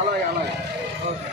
అలాగే అలాగే ఓకే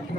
ఇక్కడ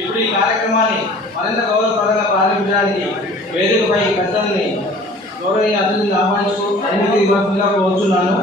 ఇప్పుడు ఈ కార్యక్రమాన్ని మరింత గౌరవప్రదంగా ప్రారంభించడానికి వేదికపై పెద్దల్ని గౌరవనీయ అతిథులను ఆహ్వానిస్తూ అనుమతి ఇవ్వాల్సిందిగా కోరుతున్నాను.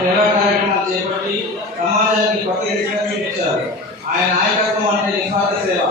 సేవా కార్యక్రమాలు చేపట్టి సమాజానికి కొత్త దిశగా చూపించారు. ఆయన నాయకత్వం అంటే నిస్వార్థ సేవ,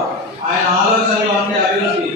ఆయన ఆలోచనలు అంటే అభివృద్ధి,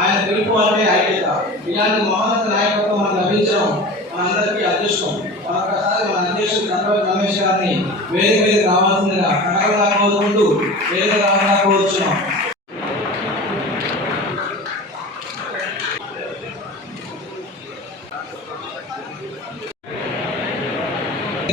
ఆయన పిలుపు అంటే ఐక్యత. ఇలాంటి మహోన్నత నాయకత్వం మనకు లభించడం మనందరికీ అదృష్టం. మరొకసారి మన అధ్యక్షుడు చంద్రబాబు రమేష్ గారిని వేదిక రావాల్సిందిగా కనకగా కోరుకుంటూ వేదిక రావాలని కోరుచున్నాం.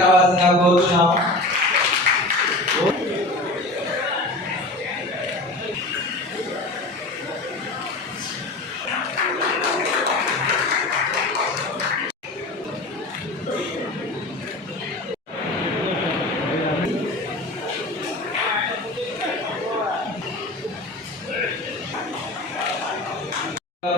రావాల్సిందిగా కోరుచున్నాం.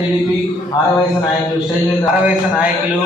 టీడీపీ ఆరవైస నాయకులు స్టేజ్ ఆరవైస నాయకులు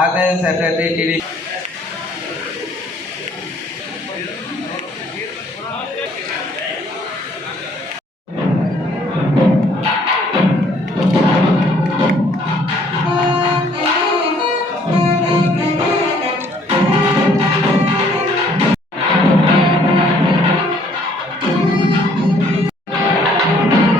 ఆర్గనైజింగ్ సెక్రటరీ టీడీపీ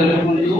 జరుపుకుంటూ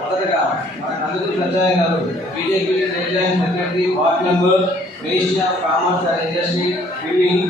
మొదటగా మన నందూరి సంజయ్ గారు BJP secretary ward member ministry of commerce and industry building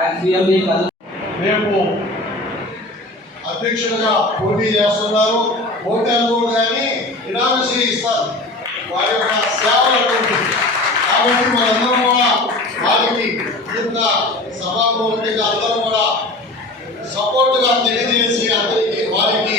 and CMD రేపు అధ్యక్షులుగా పోటీ చేస్తున్నారు. ఓటర్లు కానీ ఇనామసీ ఇస్తారు వారి యొక్క సేవలు కాబట్టి మనందరం కూడా వారికి ఇంత సభాపూర్తిగా అందరం కూడా సపోర్టుగా తెలియజేసి అందరికీ వారికి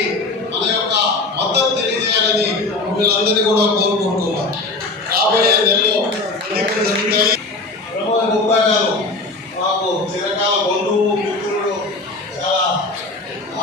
మన యొక్క మద్దతు తెలియజేయాలని వీళ్ళందరినీ కూడా కోరుకుంటున్నాం. రాబోయే నెలలో ఎన్నికలు జరుగుతాయి. ప్రమోద్ గుప్తా గారు మాకు చిరకాల బంధువు మిత్రుడు, చాలా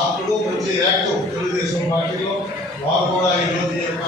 ఆత్ముడు, మంచి యాక్టివ్ తెలుగుదేశం పార్టీలో వారు కూడా ఈరోజు ఈ యొక్క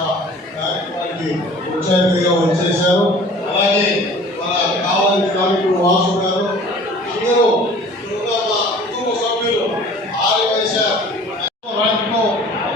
కార్యక్రమానికి ముఖ్య అతిథిగా వచ్చేశారు. అలాగే మన కావాలి నాయకుడు వాసు గారు, అందరూ కుటుంబ సభ్యులు ఆర్యవైశ్య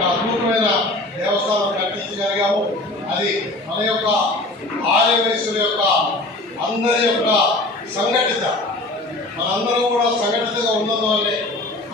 ఒక అద్భుతమైన దేవస్థానం కట్టించగలిగాము. అది మన యొక్క ఆర్యవైశ్యుల యొక్క అందరి యొక్క సంఘటిత, మనందరం కూడా సంఘటితగా ఉన్నందువల్లే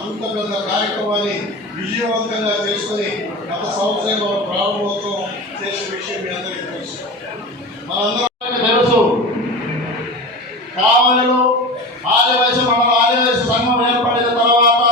అంత పెద్ద కార్యక్రమాన్ని విజయవంతంగా చేసుకుని గత సంవత్సరం మనం ప్రారంభోత్సవం చేసిన విషయం మీ అందరికీ తెలుసు. మనందరం తెలుసు, కావలిలో ఆర్యవైశ్య మండల ఆర్యవైశ్య సంఘం ఏర్పడిన తర్వాత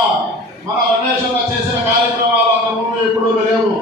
మన రమేశ్వర చేసిన కార్యక్రమాలు అంత ముందు ఎప్పుడూ లేవు.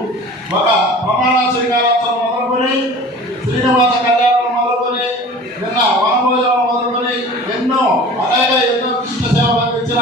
ఒక ప్రమాణ శ్రీకారోత్సవం మొదలుకొని, శ్రీనివాస కళ్యాణం మొదలుకొని, నిన్న వనభోజనం మొదలుకొని ఎన్నో విశిష్ట సేవలు అందించిన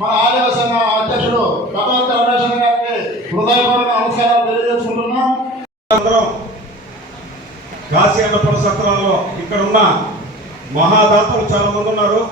మన ఆర్యవైశ్య సంఘ అధ్యక్షుడు కథవంతి రమేశ్వర గారికి హృదయపూర్వక నమస్కారాలు తెలియజేసుకుంటున్నాం. కాశీ అన్నపూర్ణ సత్రాల్లో ఇక్కడ ఉన్న మహాదాతలు చాలా మంది ఉన్నారు.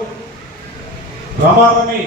రమారమి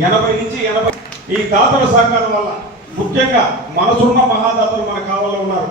80 నుంచి 80 ఈ దాతల సహకారం వల్ల ముఖ్యంగా మనసున్న మహాదాతలు మన కావాలో ఉన్నారు.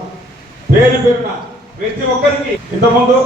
పేరు పేరున ప్రతి ఒక్కరికి ఇంతకుముందు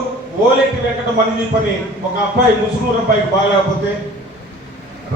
ఓలేటి వెంకట మణిదీప్ అని ఒక అబ్బాయి ముసునూరు అబ్బాయికి బాగలేకపోతే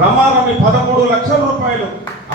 రమారమి 13 లక్షల రూపాయలు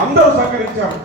అందరూ సహకరించారు.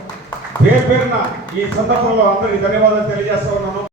పేరు పేరున ఈ సందర్భంలో అందరికీ ధన్యవాదాలు తెలియజేస్తా ఉన్నాను.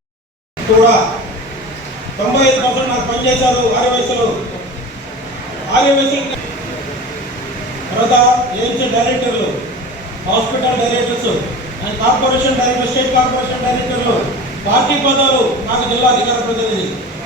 కూడా 95% నాకు పనిచేశారు ఆర్యవైశ్యులు. తర్వాత ఏఎంసీ డైరెక్టర్లు, hospital directors and corporation director, state corporation డైరెక్టర్లు, పార్టీ పదవులు, నాకు జిల్లా అధికార ప్రతినిధి,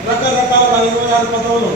రకరకాల 26 పదవులు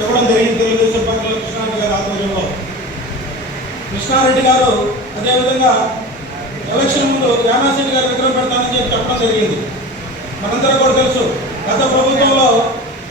ఇవ్వడం జరిగింది తెలుగుదేశం పార్టీలో కృష్ణారెడ్డి గారి ఆధ్వర్యంలో. కృష్ణారెడ్డి గారు అదేవిధంగా ఎలక్షన్ ముందు యానాశెట్టి గారి విగ్రహం పెడతానని చెప్పడం జరిగింది. మనందరూ కూడా తెలుసు, గత ప్రభుత్వంలో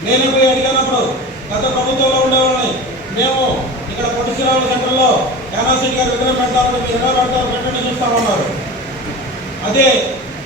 నేను పోయి అడిగినప్పుడు గత ప్రభుత్వంలో ఉండేవాళ్ళని మేము ఇక్కడ పొట్టి శ్రీరాములు సెంటర్లో యానాశెట్టి గారి విగ్రహం పెడతామని, మీరు ఎలా పెడతారో పెట్టండి చూస్తామన్నారు. అదే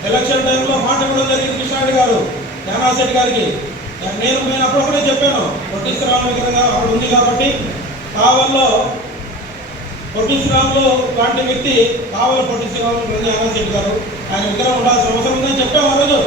ఎలక్షన్ టైంలో మాట ఇవ్వడం జరిగింది కృష్ణారెడ్డి గారు యానాశెట్టి గారికి. నేను అప్పుడు కూడా చెప్పాను, పొట్టి శ్రీరాములు విగ్రహం అక్కడ ఉంది కాబట్టి కావల్లో పొట్టి శ్రీరాములు లాంటి వ్యక్తి, కావాలి పొట్టి శ్రీరాములు యానాశెట్టి గారు, ఆయన విగ్రహం ఉండాల్సిన అవసరం ఉందని చెప్పాము. ఆ రోజు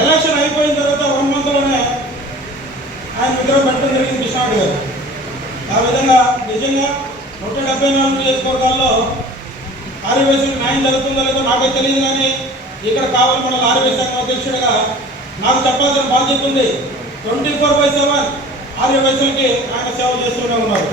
ఎలక్షన్ అయిపోయిన తర్వాత 1 మంత్లోనే ఆయన విగ్రహం పెట్టడం జరిగింది కృష్ణారెడ్డి గారు. ఆ విధంగా నిజంగా 174 నియోజకవర్గాల్లో ఆర్యవైశ్యులకు న్యాయం జరుగుతుందో లేదో నాకే తెలియదు, కానీ ఇక్కడ కావాలి మన ఆర్యవైశ్య సంఘం అధ్యక్షుడిగా నాకు చెప్పాల్సిన బాధ్యత ఉంది. 24/7 ఆర్యవైశ్యులకి ఆయన సేవ చేస్తూనే ఉన్నారు.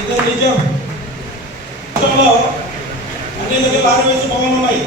ఇదే నిజం. అన్ని దగ్గర ఆర్యవైశ్య భవన్లు ఉన్నాయి,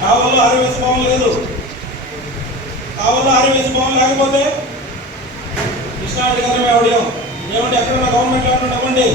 కావల్లో ఆర్యవైశ్య భవన్ లేదు. కావల్లో ఆర్యవైశ్య భవన్ లేకపోతే కృష్ణారెడ్డి గారు మేము అడిగాం, ఏమంటే ఎక్కడన్నా గవర్నమెంట్ ఏమన్నా ఇవ్వండి,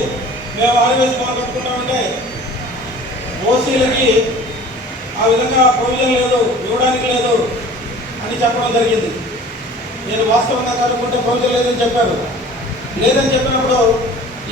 మేము ఆర్యవైశ్య భవన్ కట్టుకుంటామంటే ఓసీలకి ఆ విధంగా ప్రొవిజన్ లేదు, ఇవ్వడానికి లేదు అని చెప్పడం జరిగింది. నేను వాస్తవంగా కనుక్కుంటే ప్రొవిజన్ లేదని చెప్పారు. లేదని చెప్పినప్పుడు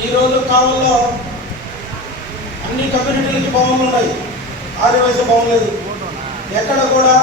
ఈరోజు కావల్లో అన్ని కమ్యూనిటీలకి భవన్లు ఉన్నాయి, ఆర్యవైశ్య భవన్ లేదు. ఎక్కడ కూడా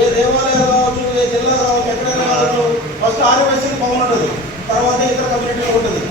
ఏ దేవాలయాలు కావచ్చు, ఏ జిల్లా కావచ్చు, ఎక్కడైనా కావచ్చు, ఫస్ట్ ఆర్యవైశ్య భవన్ ఉంటుంది, తర్వాత ఇతర కమ్యూనిటీలు ఉంటుంది.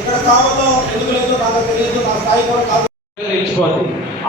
ఇక్కడ కావల్లో ఎందుకు లేదు నాకు తెలియదు, నా స్థాయి కూడా కాదు.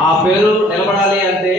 ఆ పేరు నిలబడాలి అంటే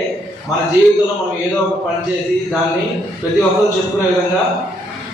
మన జీవితంలో మనం ఏదో ఒక పని చేసి దాన్ని ప్రతి ఒక్కరూ చెప్పుకునే విధంగా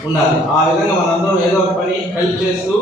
ఉండాలి. ఆ విధంగా మనందరం ఏదో ఒక పని హెల్ప్ చేస్తూ,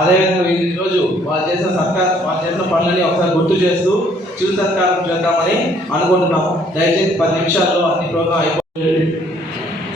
అదేవిధంగా ఈరోజు వాళ్ళు చేసిన పనులని ఒకసారి గుర్తు చేస్తూ చిరు సత్కారం చేద్దామని అనుకుంటున్నాము. దయచేసి 10 నిమిషాల్లో అన్ని ప్రోగ్రాం అయిపోయింది.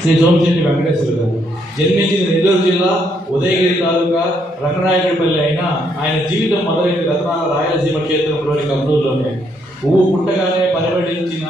శ్రీ సోమశెట్టి వెంకటేశ్వర గారు జన్మించిన నెల్లూరు జిల్లా ఉదయగిరి తాలూకా రంగనాయకుడిపల్లి అయినా ఆయన జీవితం మొదలైన రత్నాల రాయలసీమ క్షేత్రంలోని కర్నూలులోనే. పువ్వు పుట్టగానే పరిమళించిన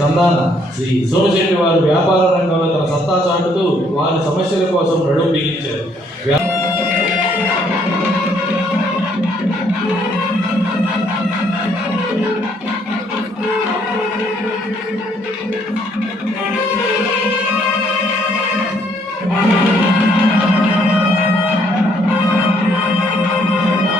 సంధాన శ్రీ సోమశెట్టి వారు వ్యాపార రంగంలో తన సత్తా చాటుతూ వారి సమస్యల కోసం నడుం బిగించారు.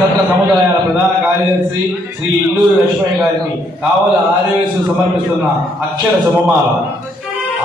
సత్ర సముదాయాల ప్రధాన కార్యదర్శి శ్రీ ఇల్లూరు లక్ష్మయ్య గారికి కావలి ఆర్యవైశ్యులు సమర్పిస్తున్న అక్షర శుభమాల.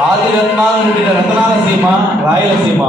ఆది రత్నాలు నిండిన రతనాల సీమ రాయలసీమ,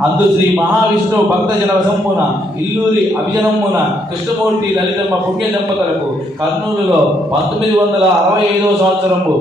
అందు శ్రీ మహావిష్ణువు భక్త జన వశంబున ఇల్లూరి అభిజనమ్మున కృష్ణమూర్తి లలితమ్మ పుణ్య దంపతులకు కర్నూలులో 1965 సంవత్సరము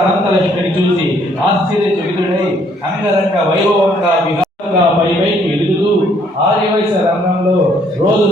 అనంతలక్ష్మిని చూసి ఆశ్చర్యచకితుడై అంగరంగ వైభవంగా విహారంగా పైకి ఎదుగుతూ ఆర్యవైశ్య రంగంలో రోజు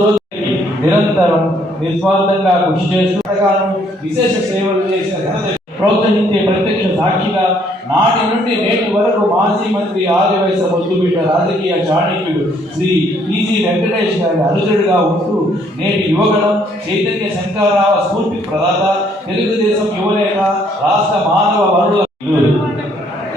నిరంతరం నిస్వార్థంగా కృషి చేస్తుండగాను విశేష సేవలు చేసిన ఘనత ప్రోత్సహించే ప్రత్యక్ష సాక్షిగా నాటి నుండి నేటి వరకు మాజీ మంత్రి ఆర్యవైశ్య ముద్దుబిడ్డ రాజకీయ చాణక్యుడు శ్రీ టీజీ వెంకటేష్ గారి అనుచరుడుగా ఉంటూ నేటి యువగణం చైతన్య శంకరరావు స్ఫూర్తి ప్రదాత తెలుగుదేశం యువనేత రాష్ట్ర మానవ వనరుల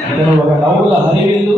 ఇతను ఒక నవ్వుల హరివిందు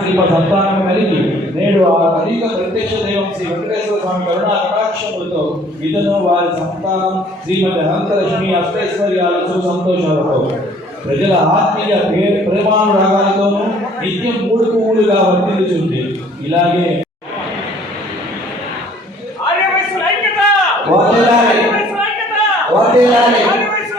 శిల్ప సంతానం కలిగి నేడు ఆ కలిగ ప్రత్యక్ష దైవం శ్రీ వెంకటేశ్వర స్వామి కరుణా కటాక్షములతో ఇతను వారి సంతానం శ్రీమతి అనంతలక్ష్మి అష్టైశ్వర్యాలతో సంతోషాలతో ప్రజల ఆత్మీయ ప్రేమానురాగాలతోనూ నిత్యం మూడు పువ్వులుగా వర్తిల్లుచుంది. ఇలాగే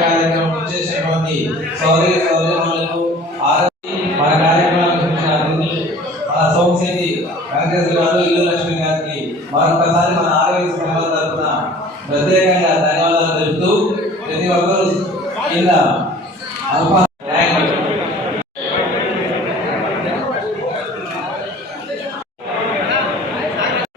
కార్యక్రమం చేసినటువంటి సోదరి సోదరులకు మన కార్యక్రమానికి వచ్చిన అతిథి మన సోమశెట్టి వెంకటేశ్వర గారు ఇల్లు లక్ష్మి గారికి మరొకసారి మన ఆరోగ్య సంఘాల తరఫున ప్రత్యేకంగా ధన్యవాదాలు తెలుపుతూ ప్రతి ఒక్కరూ కింద అల్ప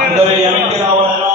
అందరూ వెనక్కి రావాలను.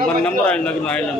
మన నంబర్ ఆయన దగ్గర ఆయన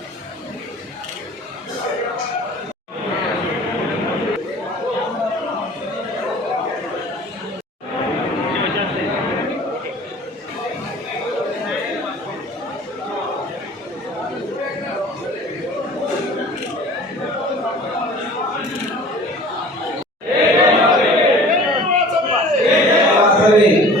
Hey!